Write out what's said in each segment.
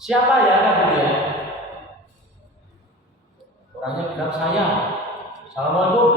Siapa ya kan dia? Orangnya bilang saya. Assalamualaikum.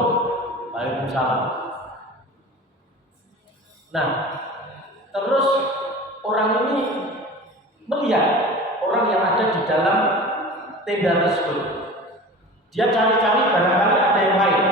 Waalaikumsalam. Nah, terus orang ini melihat orang yang ada di dalam tenda tersebut. Dia cari-cari barangkali ada yang lain,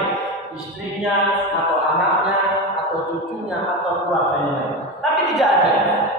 istrinya atau anaknya atau cucunya atau keluarganya. Tapi tidak ada,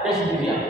dia sendirian.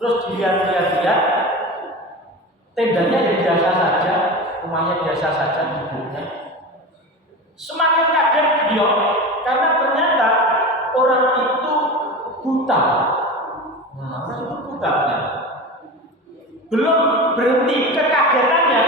Terus dilihat-lihat, tendanya yang biasa saja, rumahnya biasa saja, hidupnya. Semakin kaget beliau karena ternyata orang itu buta. Nah, orang itu buta ternyata. Belum berhenti kekagetannya,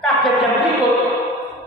kaget yang berikut,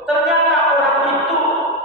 ternyata orang itu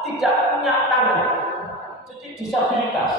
tidak punya tangan, jadi disabilitas.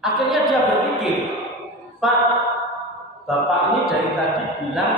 Akhirnya dia berpikir, Pak, Bapak ini dari tadi bilang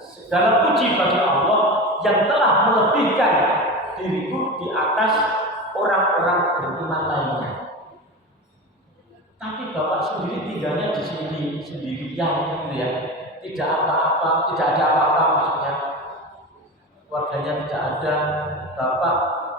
segala puji bagi Allah yang telah melebihkan diriku di atas orang-orang beriman lainnya. Tapi Bapak sendiri tinggalnya di sini sendirian, gitu ya. Tidak apa-apa, tidak ada apa-apa maksudnya. Keluarganya tidak ada, Bapak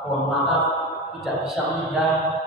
mohon maaf tidak bisa melihat,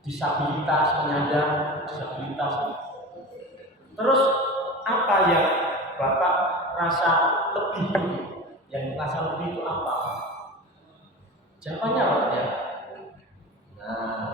disabilitas, penyandang disabilitas. Terus apa yang Bapak rasa lebih? Yang rasa lebih itu apa? Jawabannya apa ya? Nah,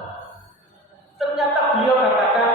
ternyata beliau katakan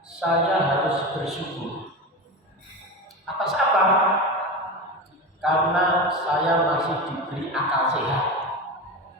saya harus bersyukur. Atas apa? Karena saya masih diberi akal sehat.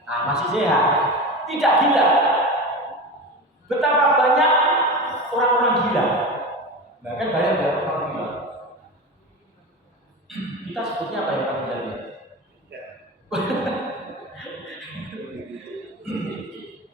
Nah, masih sehat, tidak gila. Betapa banyak orang-orang gila. Bahkan banyak orang gila. Kita sebutnya apa ya orang gila ini?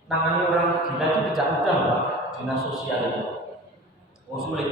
Nangani orang gila itu tidak mudah, Pak. Dinas sosial itu sulit.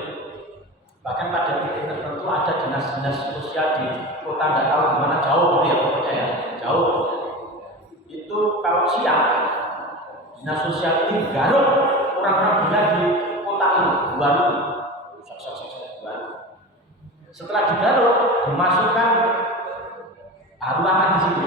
Bahkan pada titik tertentu ada dinas-dinas sosial di kota nggak tahu di mana, jauh ya pokoknya ya, jauh. Itu kalau siang dinas sosial ini garuk orang-orang gila di kota ini, baru setelah digaruk dimasukkan ruangan di sini,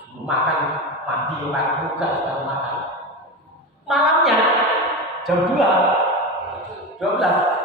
suruh makan, mandi, makan muka, sudah makan. Malamnya jam 12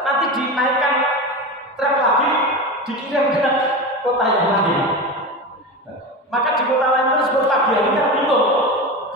nanti dinaikkan truk lagi, dikirim ke kota yang lain. Maka di kota lain tersebut pagi hari kan bingung.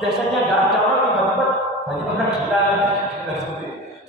Biasanya nggak ada orang, tiba-tiba banyak orang gila.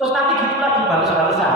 Terus nanti gitu lagi balas-balasan.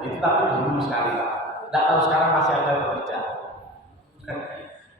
Itu tapi dulu sekali, Pak. Nggak tahu sekarang masih ada atau tidak.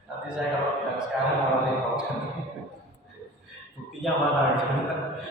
Nanti saya kalau bilang sekarang malah repot. Buktinya mana?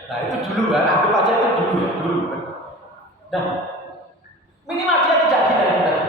Nah itu dulu kan, anggap aja itu dulu kan. Dan minimal dia tidak gila tadi.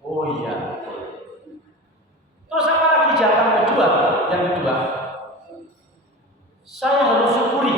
Oh iya. Terus apa lagi jawaban kedua? Yang kedua, saya harus syukuri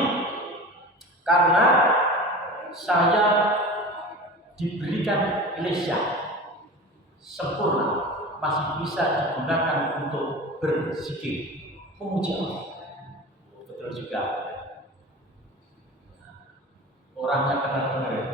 karena saya diberikan lesya sempurna, masih bisa digunakan untuk berzikir, memuji Allah. Betul juga. Orangnya dengar-dengar ya.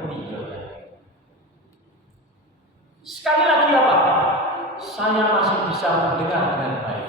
Sekali lagi apa? Saya masih bisa mendengar dengan baik.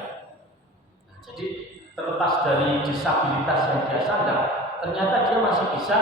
Nah, jadi terlepas dari disabilitas yang dia sandang, ternyata dia masih bisa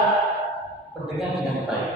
mendengar dengan baik.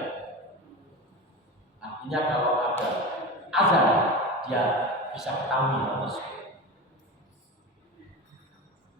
Artinya kalau ada azan, dia bisa ketahui harus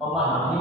memahami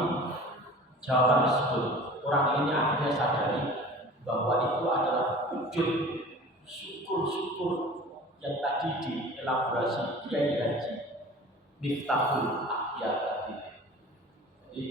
jawaban tersebut. Orang ini akhirnya sadari bahwa itu adalah wujud syukur-syukur yang tadi dielaborasi Kiai Haji Miftahul Ahyar tadi. Jadi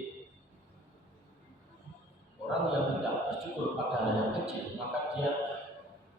orang yang tidak bersyukur pada hal yang kecil, maka dia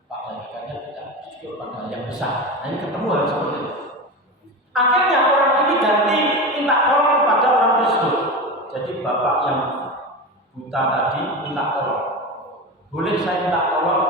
pada hakikatnya tidak bersyukur pada hal yang besar. Nah ini ketemu hal seperti itu. Akhirnya orang ini ganti minta tolong kepada orang tersebut. Jadi bapak yang buta tadi minta tolong. Boleh saya minta tolong?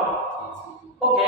Oke,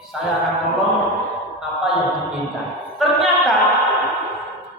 saya akan tolong apa yang diinginkan. Ternyata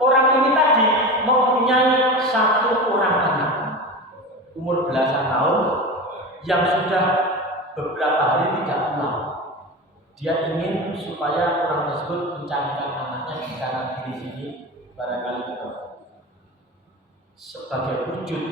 orang ini tadi mempunyai satu orang anak umur belasan tahun yang sudah beberapa hari tidak pulang. Dia ingin supaya orang tersebut mencarikan anaknya di kanan kiri sini, barangkali gitu, sebagai wujud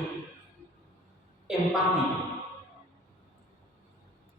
empati.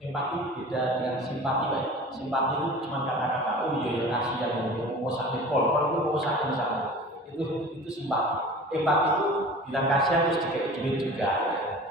Empati beda dengan simpati, Pak. Simpati itu cuma kata-kata, oh iya ya kasihan, mau sakit kol itu mau sakit misalnya. Itu simpati. Empati itu bilang kasihan terus dikasih duit juga.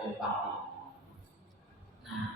Empati. Nah,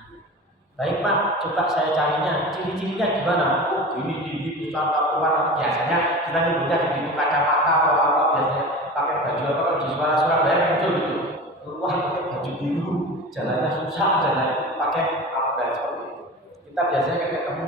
baik Pak, coba saya carinya. Ciri-cirinya gimana? Oh ini tinggi besar keluar. Biasanya kita nyebutnya begitu kacamata atau apa biasanya pakai baju apa kalau di Surabaya muncul gitu. Keluar pakai baju biru, jalannya susah, jalan pakai apa dan seperti itu. Kita biasanya kan ketemu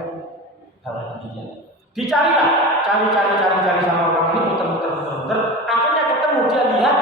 hal demikian. Dicarilah, cari sama orang ini, muter. Akhirnya ketemu, dia lihat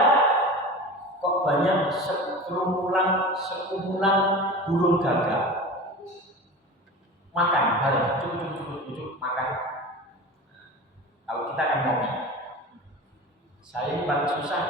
kok banyak sekumpulan burung gagak. Makan, bareng, cukup makan. Kalau kita kan ngopi, saya ini paling susah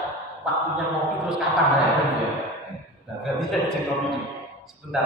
waktunya ngopi terus kapan ya kan ya. Nah, berarti saya izin ngopi dulu sebentar.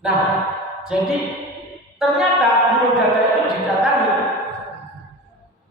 Nah, jadi ternyata burung gagak itu didatangi.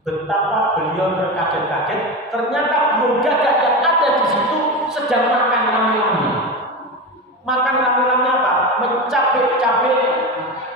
Betapa beliau terkaget-kaget, ternyata burung gagak yang ada di situ sedang makan rame-rame. Makan rame-rame apa? Mencapek-capek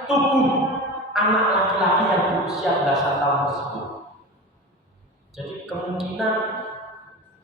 tubuh anak laki-laki yang berusia belasan tahun tersebut. Jadi kemungkinan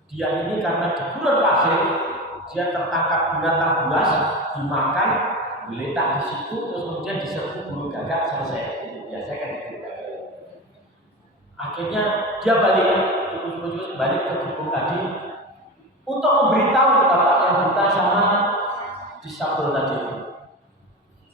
dia ini karena di gurun pasir, dia tertangkap binatang buas, dimakan, diletak di situ, terus kemudian diserbu burung gagak, selesai. Biasanya kan itu. Akhirnya dia balik ke gubuk tadi untuk memberitahu bapak yang buta sama disabel tadi.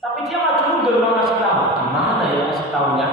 Tapi dia maju mundur mau ngasih tahu. Gimana ya ngasih tahunya?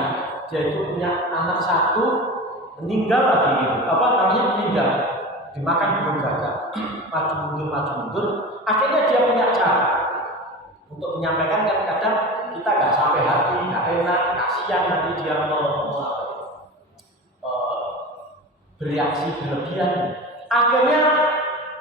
Dia itu punya anak satu meninggal lagi, meninggal dimakan burung gagak. Maju mundur. Akhirnya dia punya cara untuk menyampaikan, kadang-kadang kita nggak sampai hati, nggak enak, kasihan nanti dia bereaksi berlebihan. Akhirnya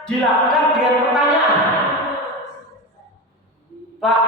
dilakukan dengan pertanyaan, Pak,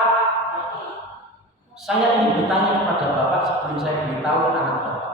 saya ingin bertanya kepada Bapak sebelum saya beritahu anak Bapak.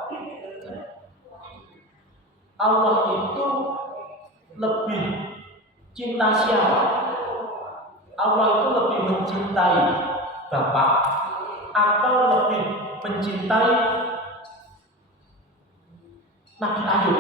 Allah itu lebih cinta siapa? Allah itu lebih mencintai Bapak atau lebih mencintai Nabi Ayub?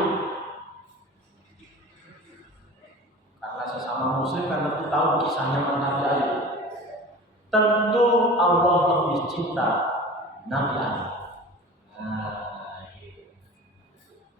Karena sesama muslim kan tentu tahu kisahnya Nabi Ayub. Tentu Allah lebih cinta Nabi Ayub.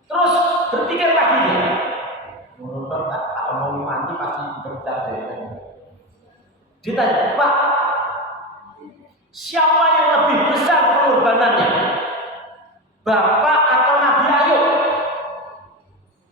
Terus berpikir lagi dia. Menurut Bapak, kalau mau mati pasti kerja deh. Ditanya, Pak, siapa yang lebih besar pengorbanannya? Bapak atau Nabi Ayub?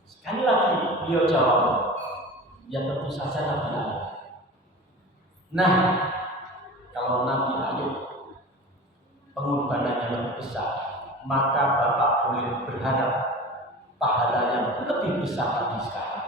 Sekali lagi beliau jawab, ya tentu saja Nabi Ayub. Nah, kalau Nabi Ayub pengorbanannya lebih besar, maka Bapak boleh berharap pahalanya lebih besar lagi sekarang.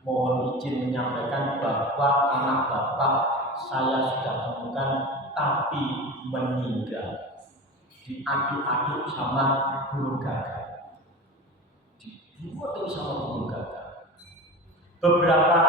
Mohon izin menyampaikan bahwa anak Bapak saya sudah temukan tapi meninggal, diaduk-aduk sama burung gagak, dibuat sama burung gagak. Beberapa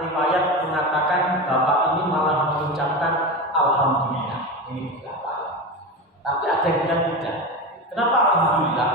riwayat mengatakan Bapak ini malah mengucapkan Alhamdulillah. Ini beberapa. Tapi ada yang bilang tidak. Kenapa Alhamdulillah?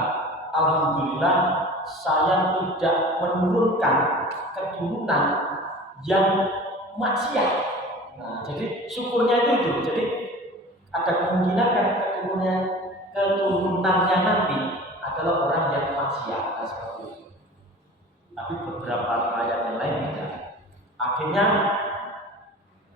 Alhamdulillah saya tidak menurunkan keturunan yang maksiat. Nah, jadi syukurnya itu. Jadi ada kemungkinan kan keturunannya nanti adalah orang yang maksiat, seperti itu. Tapi beberapa riwayat yang lain tidak. Akhirnya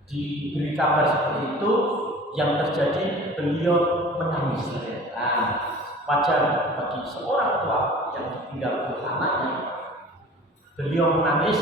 diberi kabar seperti itu, yang terjadi beliau menangis. Nah, wajar bagi seorang tua yang ditinggal oleh anaknya. Beliau menangis.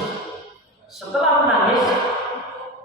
Setelah menangis,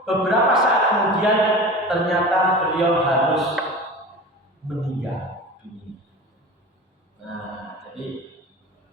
beberapa saat kemudian ternyata beliau harus meninggal dunia. Nah, jadi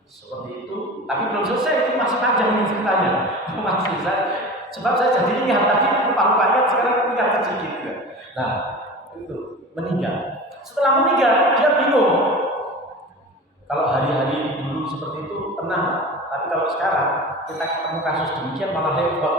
seperti itu. Tapi belum selesai, itu masih panjang ini ceritanya. Masih Sebab saya jadi ingat tadi lupa ingat, sekarang ingat sedikit juga. Nah, itu meninggal. Setelah meninggal dia bingung. Kalau hari-hari dulu seperti itu tenang, tapi kalau sekarang kita ketemu kasus demikian malah repot.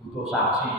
Butuh saksi,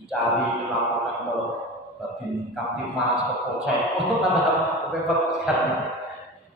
dicari, dilaporkan ke Babin Kamtipmas, ke Polsek, untuk repot sekarang.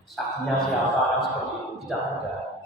Saksinya siapa kan seperti itu, tidak mudah.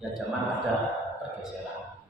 Ya zaman ada pergeseran.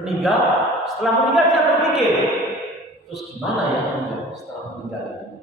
Meninggal, setelah meninggal dia berpikir, terus gimana ya meninggal setelah meninggal ini?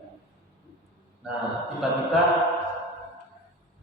Nah, tiba-tiba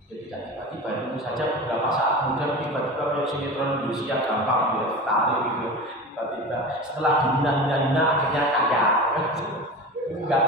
ya tidak tiba-tiba, itu saja beberapa saat kemudian tiba-tiba kayak sinetron Indonesia gampang dia tarik gitu. Tiba-tiba setelah dihina-hina akhirnya kaya. Enggak.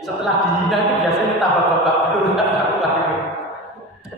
Setelah dihina itu biasanya tambah babak belur.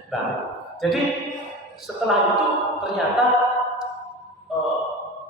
Nah, jadi setelah itu ternyata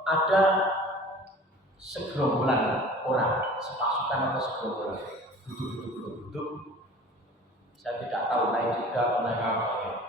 ada segerombolan orang, sepasukan atau segerombolan duduk. Saya tidak tahu naik juga atau naik apa.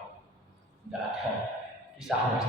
Tidak ada kisahnya.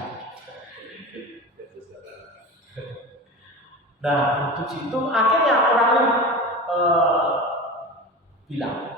Nah, duduk situ akhirnya orang bilang,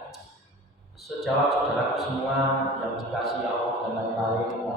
sejawat saudaraku semua yang dikasih Allah dan lain-lain, gitu,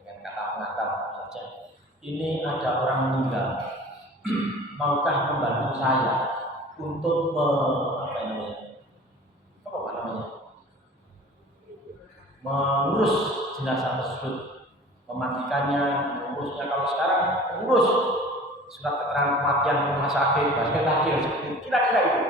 dengan kata pengantar saja. Ini ada orang meninggal. Maukah membantu saya untuk mengurus jenazah tersebut, memandikannya, mengurusnya. Kalau sekarang mengurus surat keterangan kematian rumah sakit, dan kira-kira itu.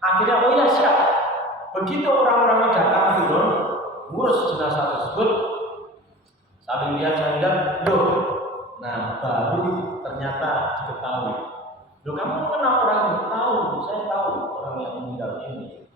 Akhirnya oh ya siap. Begitu orang-orang datang turun, mengurus jenazah tersebut, saling lihat, loh. Nah, baru ternyata diketahui. Loh, kamu kenal orang itu? Tahu, saya tahu orang yang meninggal ini.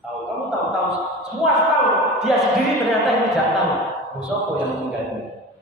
Tahu, kamu tahu, semua tahu. Dia sendiri ternyata ini tidak tahu. Sopo yang meninggal ini.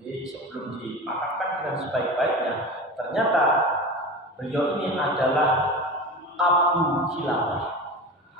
Jadi sebelum dimakamkan dengan sebaik-baiknya, ternyata beliau ini adalah Abu Kilabah.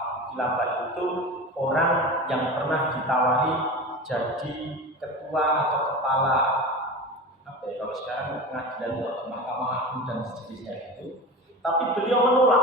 Abu Kilabah itu orang yang pernah ditawari jadi ketua atau kepala kalau sekarang pengadilan Mahkamah Agung dan sejenisnya itu, tapi beliau menolak,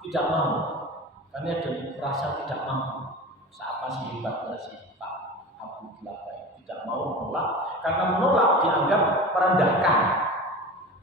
tidak mau, karena dia merasa tidak mampu. Saat masih hebatnya si Pak Abu Kilabah tidak mau menolak, karena menolak dianggap merendahkan,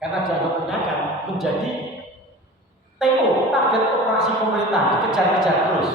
karena dianggap merendahkan menjadi TO, target operasi pemerintah, dikejar-kejar terus.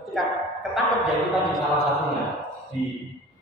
Ketika ketangkep ya itu tadi salah satunya dimutasi.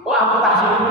Oh, amputasi kan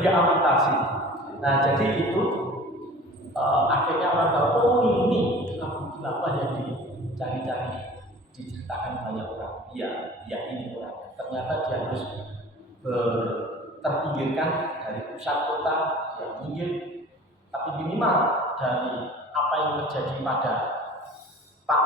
dia amputasi. Nah, jadi itu akhirnya orang tahu, oh ini Abu Kilabah yang dicari-cari, diceritakan banyak orang. Iya ini orang. Ternyata dia harus terpinggirkan dari pusat kota, dia minggir, tapi minimal dari apa yang terjadi pada Pak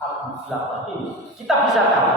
Abu Kilabah ini, kita bisa tahu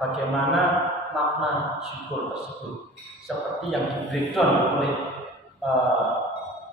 bagaimana makna syukur tersebut, seperti yang di breakdown oleh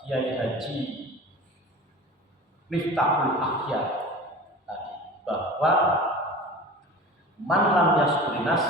Kiai Haji Miftahul Akhyar tadi, bahwa man lam yaskurinas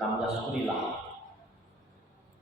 lam yaskurillah.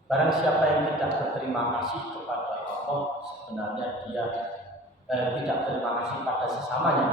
Barang siapa yang tidak berterima kasih kepada Allah, sebenarnya dia tidak berterima kasih pada sesamanya,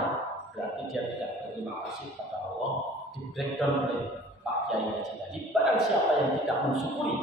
berarti dia tidak berterima kasih pada Allah. Di breakdown oleh Pak Kiai Haji tadi, barang siapa yang tidak mensyukuri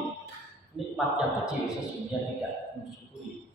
nikmat yang kecil, sesungguhnya tidak mensyukuri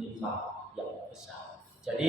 nikmat yang besar. Jadi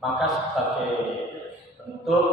maka sebagai bentuk,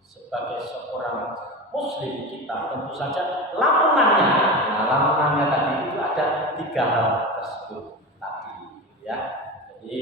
sebagai seorang Muslim, kita tentu saja lamunannya tadi itu ada 3 hal tersebut tadi, ya. Jadi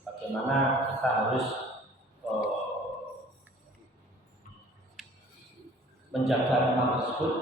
bagaimana kita harus menjaga iman tersebut,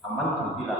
aman bila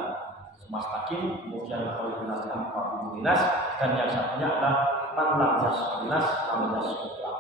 semastakin, kemudian al-binaskan al-binas, dan yang satunya adalah man lam yasbinas lam yasbullah.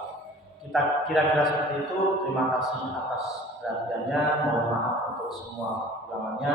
Kita kira-kira seperti itu. Terima kasih atas perhatiannya, mohon maaf untuk semua kekurangannya.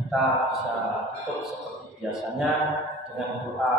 Kita bisa tutup seperti biasanya dengan doa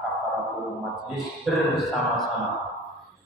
kafaratul majlis bersama-sama.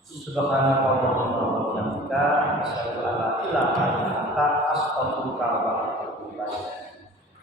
Subhanakallahumma wa bihamdika asyhadu an la ilaha illa anta astaghfiruka wa atubu ilaik.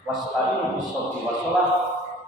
Wasta'inu bis-sabri was-shalah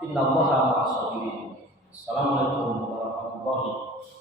innallaha ma'as-sabirin. Assalamualaikum warahmatullahi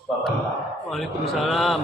wabarakatuh. Waalaikumsalam.